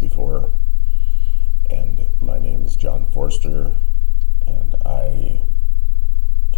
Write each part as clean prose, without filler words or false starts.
before, and my name is John Forster, and I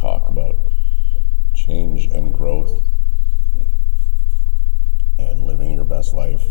talk about change and growth and living your best life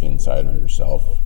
inside of yourself,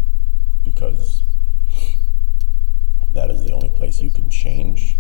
because that is the only place you can change,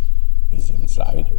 is inside.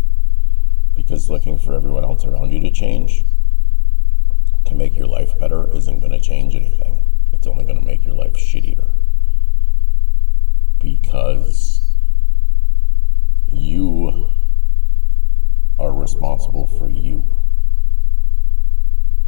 Because looking for everyone else around you to change, to make your life better, isn't going to change anything. It's only going to make your life shittier. Because you are responsible for you.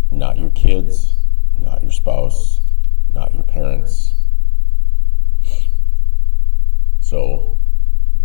Not your kids, not your spouse, not your parents. So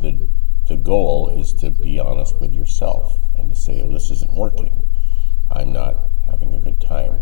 the goal is to be honest with yourself and to say, oh, this isn't working. I'm not having a good time.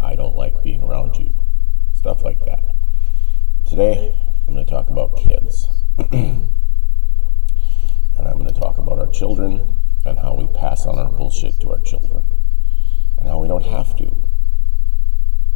I don't like being around you. Stuff like that. Today, I'm going to talk about kids. And I'm going to talk about our children and how we pass on our bullshit to our children. And how we don't have to.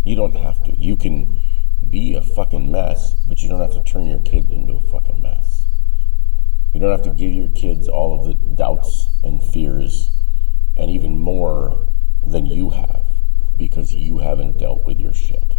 You don't have to. You can be a fucking mess, but you don't have to turn your kids into a fucking mess. You don't have to give your kids all of the doubts and fears and even more than you have, because you haven't dealt with your shit.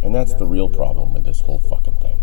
And that's the real problem with this whole fucking thing,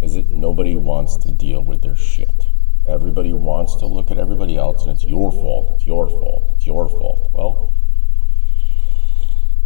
is that nobody wants to deal with their shit. Everybody wants to look at everybody else and it's your fault, it's your fault, it's your fault. Well,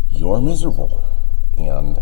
you're miserable, and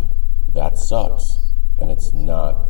that sucks, and it's not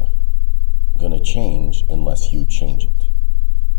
gonna change unless you change it.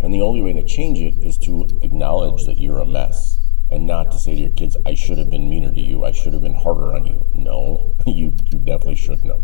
And the only way to change it is to acknowledge that you're a mess, and not to say to your kids, I should have been meaner to you, I should have been harder on you. No, you definitely shouldn't have.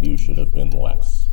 You should have been less.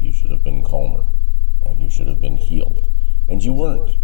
You should have been calmer, and you should have been healed. And you weren't.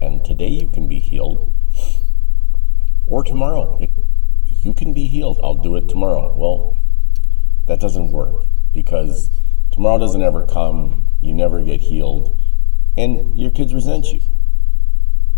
And today you can be healed, or tomorrow. You can be healed. I'll do it tomorrow. Well, that doesn't work, because tomorrow doesn't ever come. You never get healed, and your kids resent you.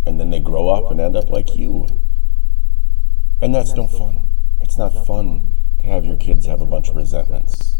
And then they grow up and end up like you. And that's no fun. It's not fun to have your kids have a bunch of resentments.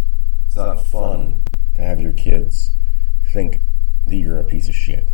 It's not fun to have your kids think that you're a piece of shit,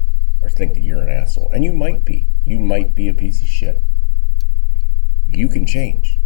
or think that you're an asshole. And you might be. You might be a piece of shit. You can change.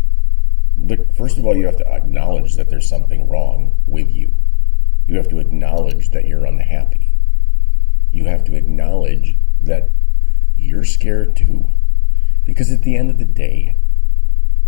But first of all, you have to acknowledge that there's something wrong with you. You have to acknowledge that you're unhappy. You have to acknowledge that you're scared too. Because at the end of the day,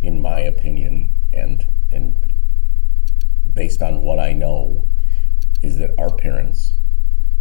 in my opinion, and based on what I know, is that our parents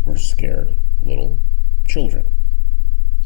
were scared little children.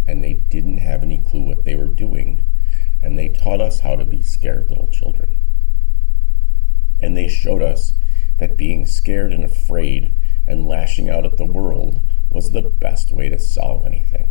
And they didn't have any clue what they were doing. And they taught us how to be scared little children. And they showed us that being scared and afraid and lashing out at the world was the best way to solve anything.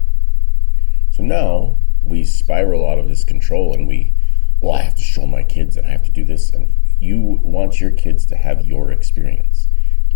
So now we spiral out of this control and I have to show my kids and I have to do this. And you want your kids to have your experience.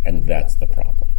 And that's the problem.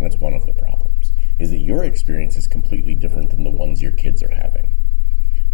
That's one of the problems, is that your experience is completely different than the ones your kids are having.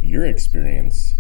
Your experience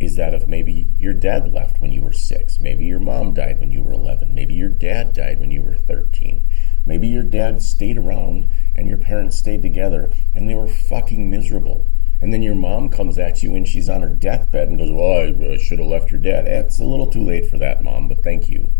is that of maybe your dad left when you were 6. Maybe your mom died when you were 11. Maybe your dad died when you were 13. Maybe your dad stayed around and your parents stayed together and they were fucking miserable. And then your mom comes at you when she's on her deathbed and goes, well, I should have left your dad. It's a little too late for that, Mom, but thank you.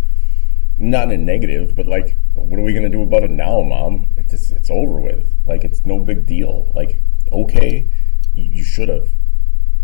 Not in a negative, but like, what are we going to do about it now, Mom? It's over with. Like, it's no big deal. Like, okay, you should have.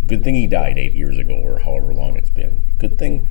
Good thing he died 8 years ago, or however long it's been. Good thing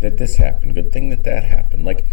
that this happened. Good thing that happened. Like,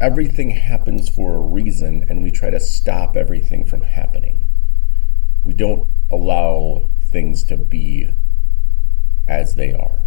everything happens for a reason, and we try to stop everything from happening. We don't allow things to be as they are.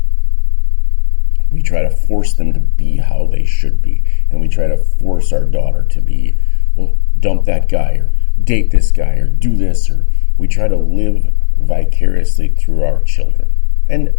We try to force them to be how they should be. And we try to force our daughter to be, well, dump that guy, or date this guy, or do this, or we try to live vicariously through our children. And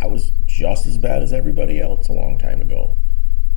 I was just as bad as everybody else a long time ago.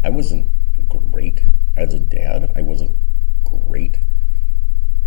I wasn't great as a dad. I wasn't great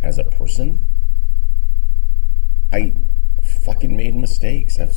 as a person. I fucking made mistakes. I've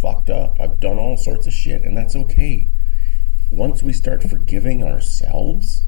fucked up. I've done all sorts of shit, and that's okay. once we start forgiving ourselves,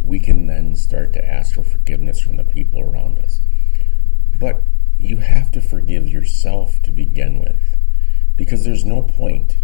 we can then start to ask for forgiveness from the people around us. But you have to forgive yourself to begin with, because there's no point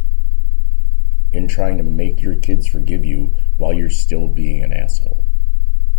in trying to make your kids forgive you while you're still being an asshole,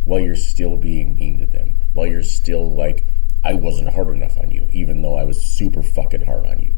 while you're still being mean to them, while you're still like, I wasn't hard enough on you, even though I was super fucking hard on you.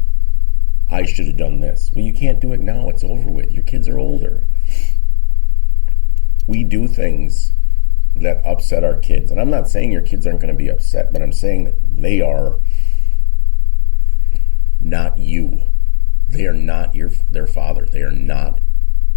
I should have done this. Well, you can't do it now. It's over with. Your kids are older. We do things that upset our kids. And I'm not saying your kids aren't going to be upset, but I'm saying that they are not you. They are not their father. They are not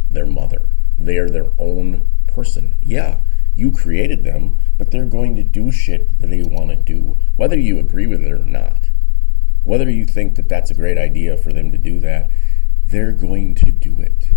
their mother. They are their own person. Yeah, you created them, but they're going to do shit that they want to do, whether you agree with it or not. Whether you think that that's a great idea for them to do that, they're going to do it.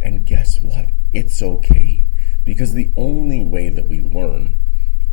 And guess what? It's okay. Because the only way that we learn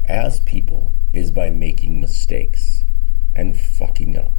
as people is by making mistakes and fucking up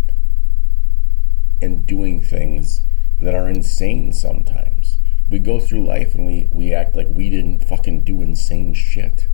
and doing things that are insane sometimes. We go through life and we act like we didn't fucking do insane shit.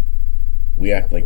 We act like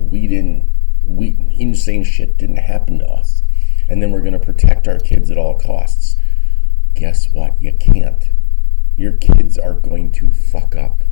insane shit didn't happen to us. And then we're going to protect our kids at all costs. Guess what? You can't. Your kids are going to fuck up.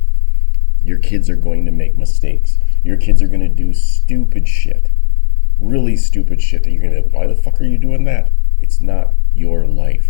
Your kids are going to make mistakes. Your kids are going to do stupid shit. Really stupid shit that you're going to be like, why the fuck are you doing that? It's not your life.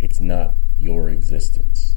It's not your existence.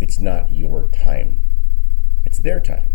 It's not your time. It's their time.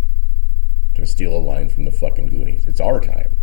To steal a line from the fucking Goonies. It's our time.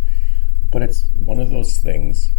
But it's one of those things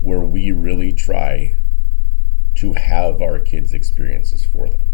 where we really try to have our kids' experiences for them.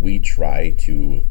We try to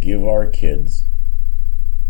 give our kids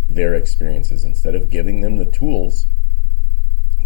their experiences instead of giving them the tools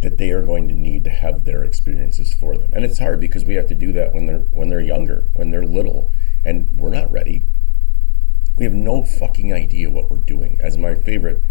that they are going to need to have their experiences for them. And it's hard because we have to do that when they're younger, when they're little, and we're not ready. We have no fucking idea what we're doing. As my favorite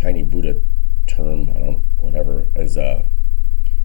Tiny Buddha term, is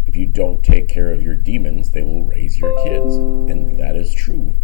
if you don't take care of your demons, they will raise your kids. And that is true.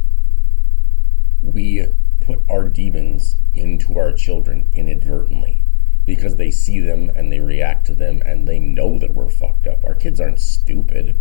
We put our demons into our children inadvertently because they see them and they react to them and they know that we're fucked up. Our kids aren't stupid.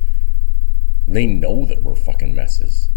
They know that we're fucking messes.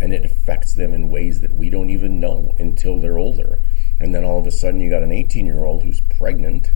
And it affects them in ways that we don't even know until they're older. And then all of a sudden you got an 18-year-old who's pregnant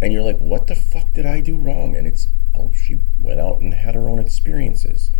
and you're like, what the fuck did I do wrong? And it's, she went out and had her own experiences.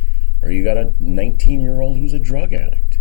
Or you got a 19-year-old who's a drug addict.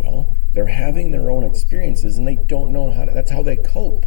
Well, they're having their own experiences and they don't know that's how they cope.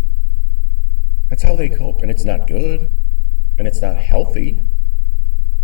That's how they cope. And it's not good. And it's not healthy.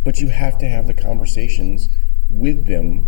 But you have to have the conversations with them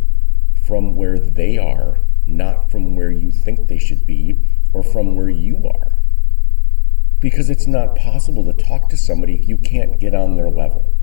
from where they are, not from where you think they should be or from where you are. Because it's not possible to talk to somebody if you can't get on their level.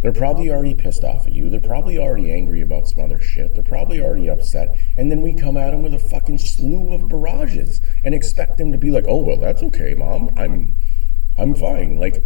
They're probably already pissed off at you. They're probably already angry about some other shit. They're probably already upset. And then we come at them with a fucking slew of barrages and expect them to be like, oh, well, that's okay, Mom. I'm fine. Like,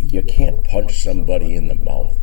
you can't punch somebody in the mouth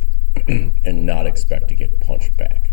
and not expect to get punched back.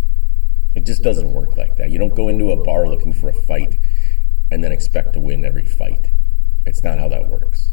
It just doesn't work like that. You don't go into a bar looking for a fight and then expect to win every fight. It's not how that works.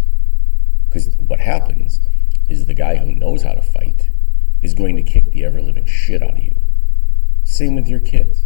Because what happens is the guy who knows how to fight is going to kick the ever-living shit out of you. Same with your kids.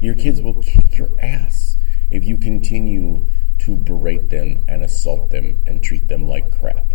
Your kids will kick your ass if you continue to berate them and assault them and treat them like crap.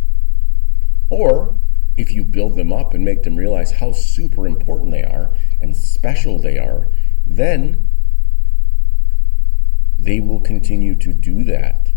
Or if you build them up and make them realize how super important they are and special they are, then they will continue to do that.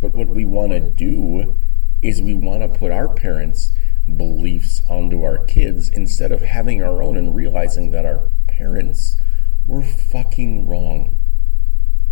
But what we want to do is we want to put our parents' beliefs onto our kids instead of having our own and realizing that our parents were fucking wrong.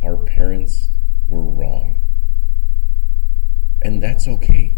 Our parents were wrong. And that's okay.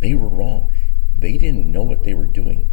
They were wrong. They didn't know what they were doing.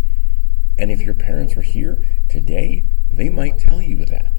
And if your parents were here today, they might tell you that.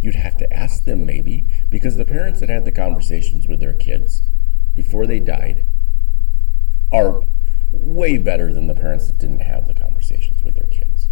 You'd have to ask them maybe, because the parents that had the conversations with their kids before they died are way better than the parents that didn't have the conversations with their kids.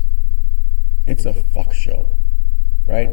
It's a fuck show, right?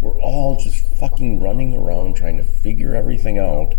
We're all just fucking running around trying to figure everything out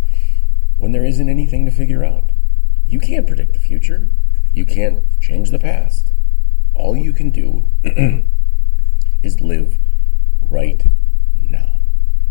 when there isn't anything to figure out. You can't predict the future. You can't change the past. All you can do is live right now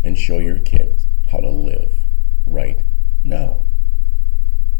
and show your kids how to live right now.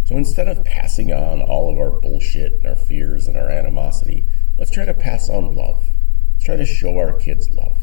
So instead of passing on all of our bullshit and our fears and our animosity, let's try to pass on love. Let's try to show our kids love.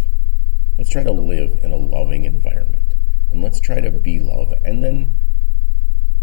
Let's try to live in a loving environment. And let's try to be love. And then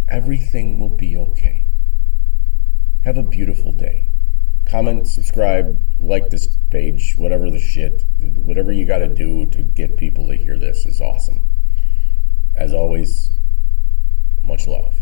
everything will be okay. Have a beautiful day. Comment, subscribe, like this page, whatever the shit, whatever you got to do to get people to hear this is awesome. As always, much love.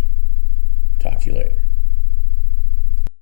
Talk to you later.